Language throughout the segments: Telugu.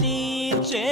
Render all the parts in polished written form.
తీర్చే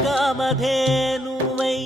కామధేనువై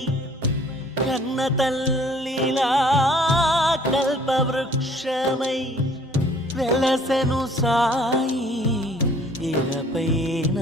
కన్న తల్లిలా కల్పవృక్షమై వెలసెను సాయి ఇలపైన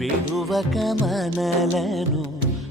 విడువక మనలను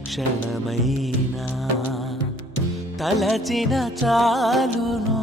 క్షణమైనా తలచిన చాలును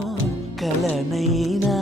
కలనైనా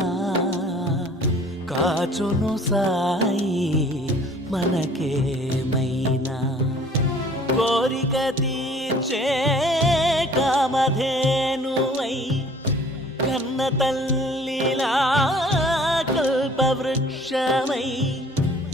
కాచును సాయి మనకేమైనా కోరిక తీర్చే కామధేనువై కన్న తల్లిలా కల్పవృక్షమై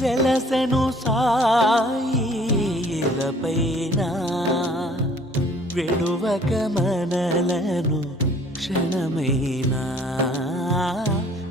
వెలసెను సాయి ఇలపైన విడువక మనలను క్షణమైనా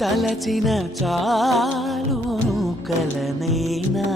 తలచిన చాలును కలనైనా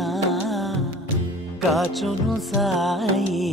కాచును సాయి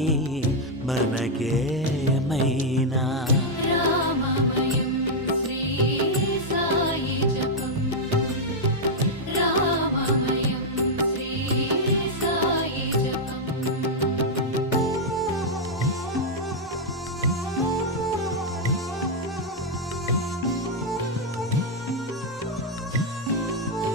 మనకేమైనా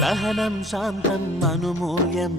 సహనం శాంతం అనుమూల్యం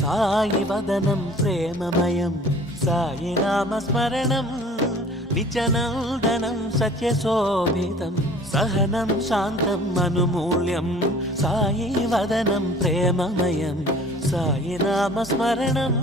సాయి వదనం ప్రేమమయం సాయి నామస్మరణం నిత్యనందనం సత్యశోభితం సహనం శాంతం అనుమూల్యం సాయి వదనం ప్రేమమయం సాయి నామస్మరణం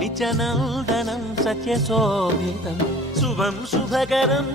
నిత్యనందనం సత్యశోభితం శుభం శుభకరం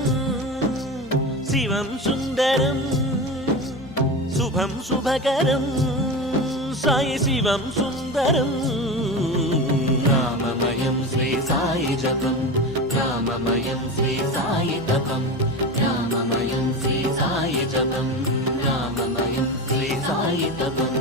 శివం సుందరం శుభం శుభకరం సాయి శివం సుందరం రామమయం శ్రీ సాయి జపం రామమయం శ్రీ సాయి తపం రామమయం శ్రీ సాయి జపం రామమయం శ్రీ సాయి తపం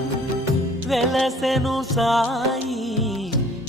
వెలసెను సాయి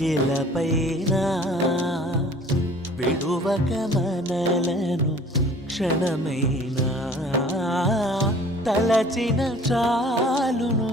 ఇలపైన విడువక మనలను క్షణమైనా తలచిన చాలును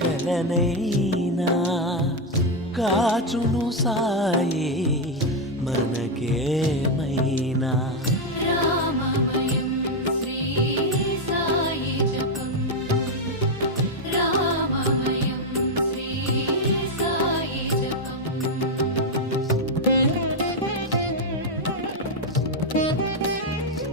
కలనైనా కాచును సాయి మనకేమైనా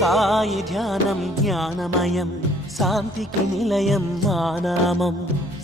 సాయి ధ్యానం జ్ఞానమయం శాంతికి నిలయం మానామం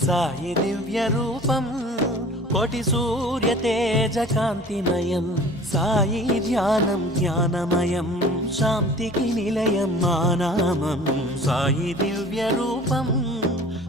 సాయి దివ్య రూపం కోటి సూర్య తేజ కాంతిమయం సాయి ధ్యానం జ్ఞానమయం శాంతికి నిలయం మానామం సాయి దివ్య రూపం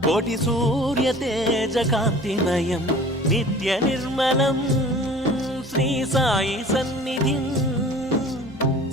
కోటి సూర్య తేజ కాంతిమయం నిత్య నిర్మలం శ్రీ సాయి సన్నిధిం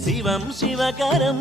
శివం శివకరం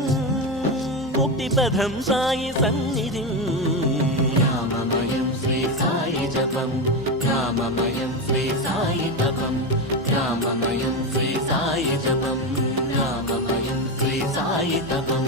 ముక్తిపదం సాయి సన్నిధిం రామమయం శ్రీ సాయి జపం రామమయం శ్రీ సాయి తపం రామమయం శ్రీ సాయి జపం రామమయం శ్రీ సాయి తపం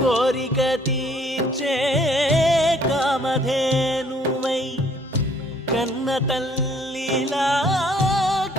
కోరిక తీర్చే కామధేనువై కన్న తల్లిలా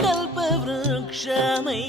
కల్పవృక్షమై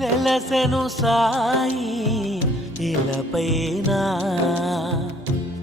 వెలసెను సాయి ఇలపైన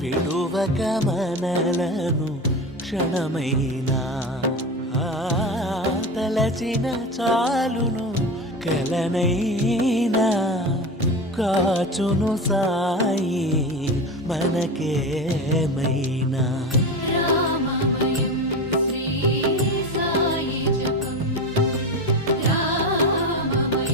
విడువక మనలను క్షణమైనా తలచిన చాలును కలనైనా కాచును సాయి మనకేమైనా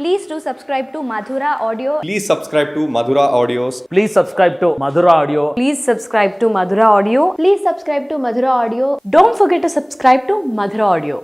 Please do subscribe to Madhura Audio. Please subscribe to Madhura Audios. Please subscribe to Madhura Audio. Please subscribe to Madhura Audio. Please subscribe to Madhura Audio. Don't forget to subscribe to Madhura Audio.